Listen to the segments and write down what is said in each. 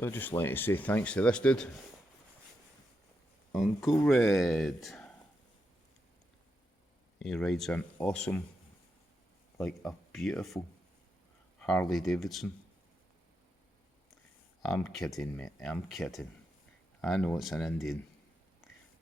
So I'd just like to say thanks to this dude, Uncle Red. He rides an awesome, like a beautiful Harley Davidson. I'm kidding, mate, I'm kidding. I know it's an Indian,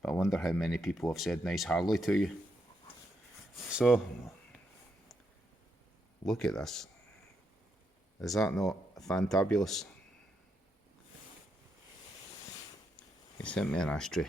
but I wonder how many people have said nice Harley to you. So, look at this. Is that not fantabulous? He sent me an ashtray.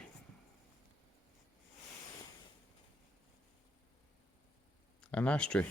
An ashtray.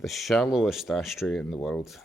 The shallowest ashtray in the world.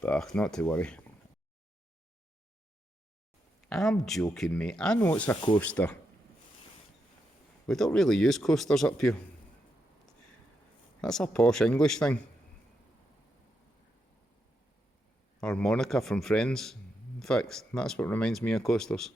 But not to worry. I'm joking, mate. I know it's a coaster. We don't really use coasters up here. That's a posh English thing. Or Monica from Friends. In fact, that's what reminds me of coasters.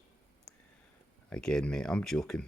Again, mate, I'm joking.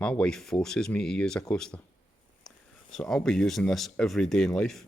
My wife forces me to use a coaster. So I'll be using this every day in life.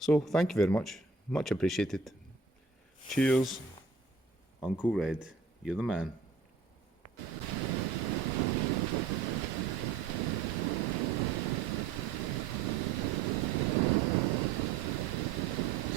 So thank you very much. Much appreciated. Cheers. Uncle Red, you're the man.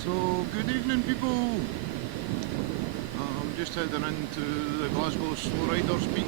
So, good evening, people. I'm just heading into the Glasgow Slow Riders meet.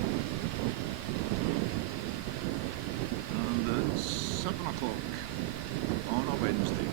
And it's 7 o'clock on a Wednesday.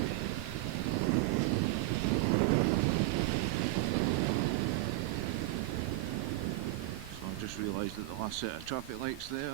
So I just realised that the last set of traffic lights there,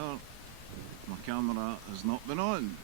my camera has not been on.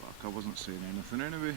But I wasn't saying anything anyway.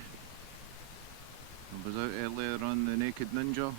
I was out earlier on the Naked Ninja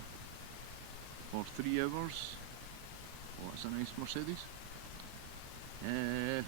for 3 hours. Oh, that's a nice Mercedes. And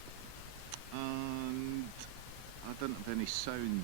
I didn't have any sound.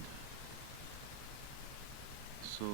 So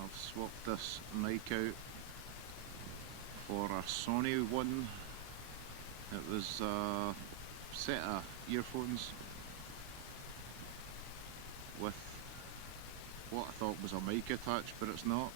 I've swapped this mic out for a Sony one. It was a set of earphones with what I thought was a mic attached, but it's not.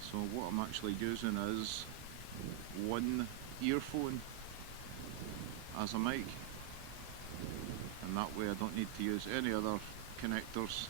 So what I'm actually using is one earphone as a mic, and that way I don't need to use any other connectors.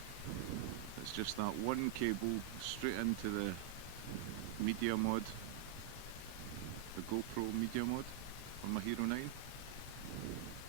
It's just that one cable straight into the media mod, the GoPro media mod on my Hero 9,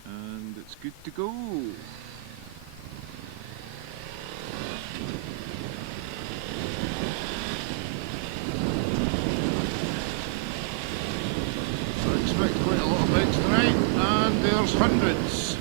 and it's good to go. Quite a lot of bikes tonight, and there's hundreds.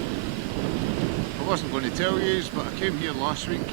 I wasn't going to tell you, but I came here last week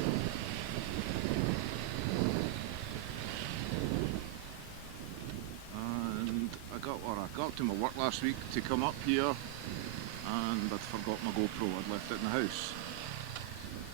and I got to my work last week to come up here, and I'd forgot my GoPro. I'd left it in the house.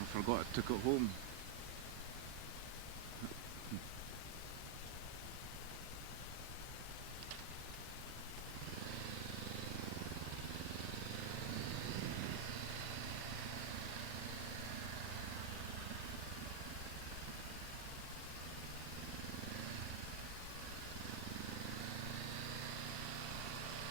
I forgot I took it home.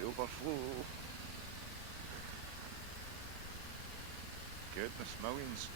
The overflow. Goodness, millions.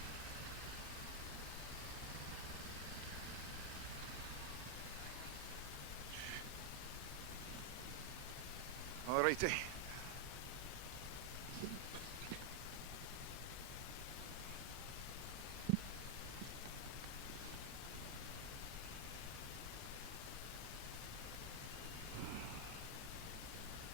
Alrighty.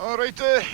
Alrighty.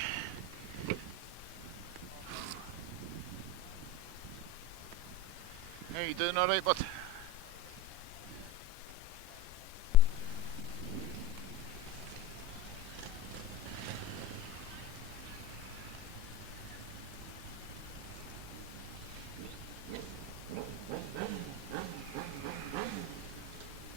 How you doing, alright, bud?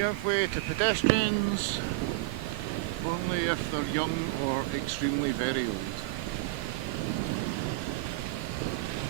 Give way to pedestrians, only if they're young or extremely very old.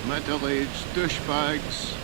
Middle-aged douchebags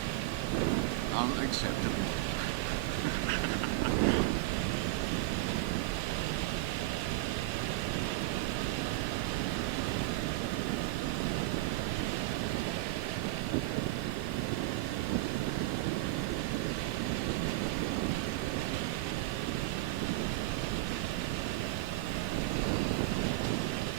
aren't acceptable.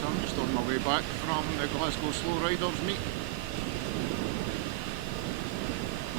So I'm just on my way back from the Glasgow Slow Riders meet.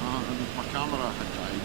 And my camera had died.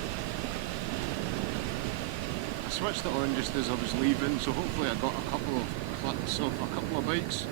I switched it on just as I was leaving, so hopefully I got a couple of clips of a couple of bikes.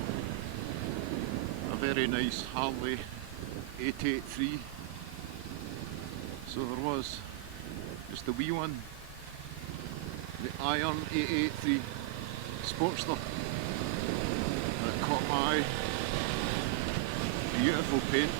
A very nice Harley 883. So there was just the wee one, the Iron 883 Sportster, and it caught my eye. Beautiful paint.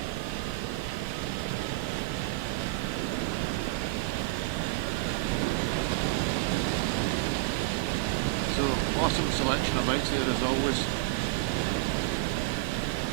So awesome selection of bikes there as always.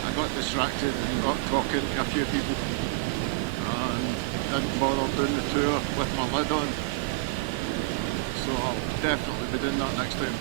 I got distracted and got talking to a few people and didn't bother doing the tour with my lid on. So I'll definitely be doing that next time.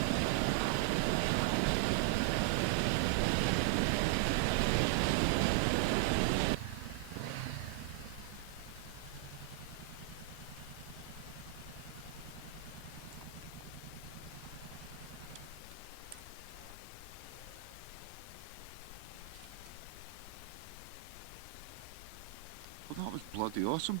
Well, that was bloody awesome.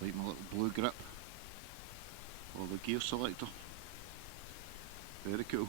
Do you like my little blue grip? Or the gear selector? Very cool.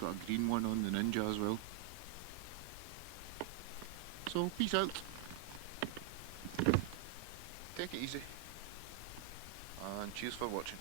Got a green one on the Ninja as well. So, peace out. Take it easy. And cheers for watching.